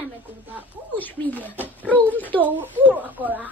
tänään me kuvataan uusi video Room Tour ulkona.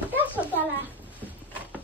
Tässä on täällä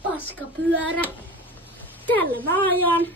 paskapyörä. Tällä mä ajan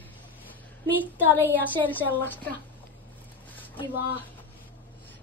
mittari ja sen sellaista kivaa.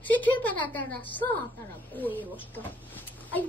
Sitten hypätään täältä saatana kuilusta. Ai,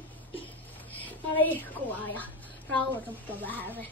mä olen ihkuvaa ja rauhoituttu vähän se.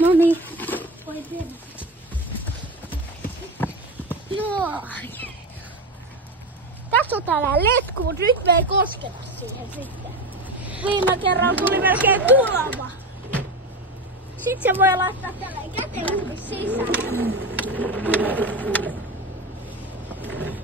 Noniin. Voi pieni. No. Tässä on täällä letku, mutta nyt me ei kosketa siihen sitten. Viime kerralla tuli melkein tulva. Sitten se voi laittaa tälleen kätevästi sisään.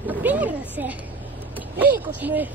No perse. Eikos nyt?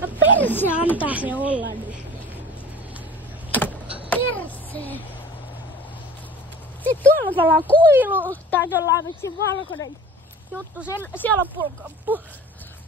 No perse antaa se olla nyt. Perse. Sitten tuolla on tällainen kuilu, tai tuolla vitsin valkoinen juttu. Siellä on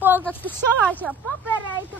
poltettu salaisia papereita.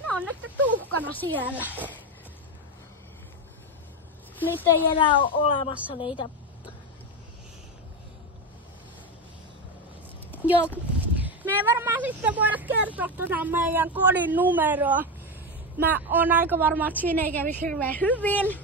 Ne on nyt tuhkana siellä. Nyt ei enää ole olemassa niitä. Joo. Me ei varmaan sitten voida kertoa tätä meidän kodin numeroa. Mä oon aika varma, että siinä ei kävisi hirveän hyvin.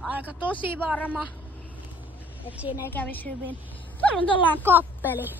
Aika tosi varma, että siinä ei kävisi hyvin. Täällä on tällainen kappeli.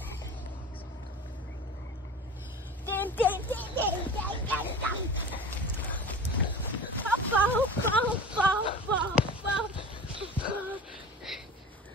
Hoppa, hoppa, hoppa, hoppa, hoppa.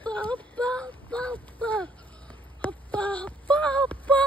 Hoppa, hoppa, hoppa. Hoppa, hoppa, hoppa.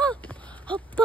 Hoppa.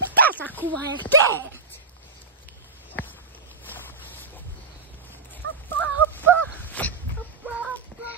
Mitä sä kuvaaja teet? Hoppa, hoppa. Hoppa, hoppa.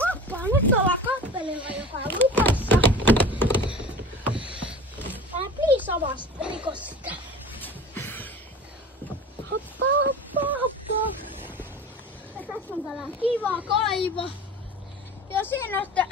Hoppa, nyt ollaan kappelilla, joka on lukassa. Älä please avas, riko sitä. Hoppa, hoppa, hoppa. Ja tässä on tällainen kiva kaivo. Ja siinä on sitten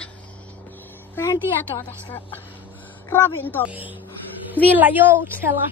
vähän tietoa tästä ravintolasta. Villa Joutsela.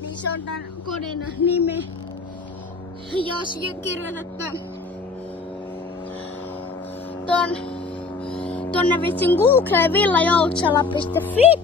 Niin se on tän kodin nimi. Jos kirjoitatte tonne vitsin Googleen villajoutsela.fi,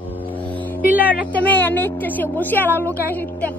niin löydätte meidän nettisivun. Siellä lukee sitten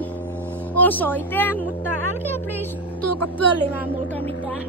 osoite, mutta älkää please tulko pöllimään multa mitään.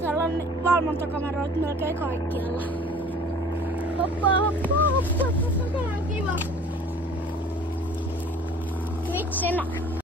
Täällä on valvontakameroita melkein kaikkialla. Hoppa, hoppa, hoppa. Tässä on tällainen kiva. Vitsinä.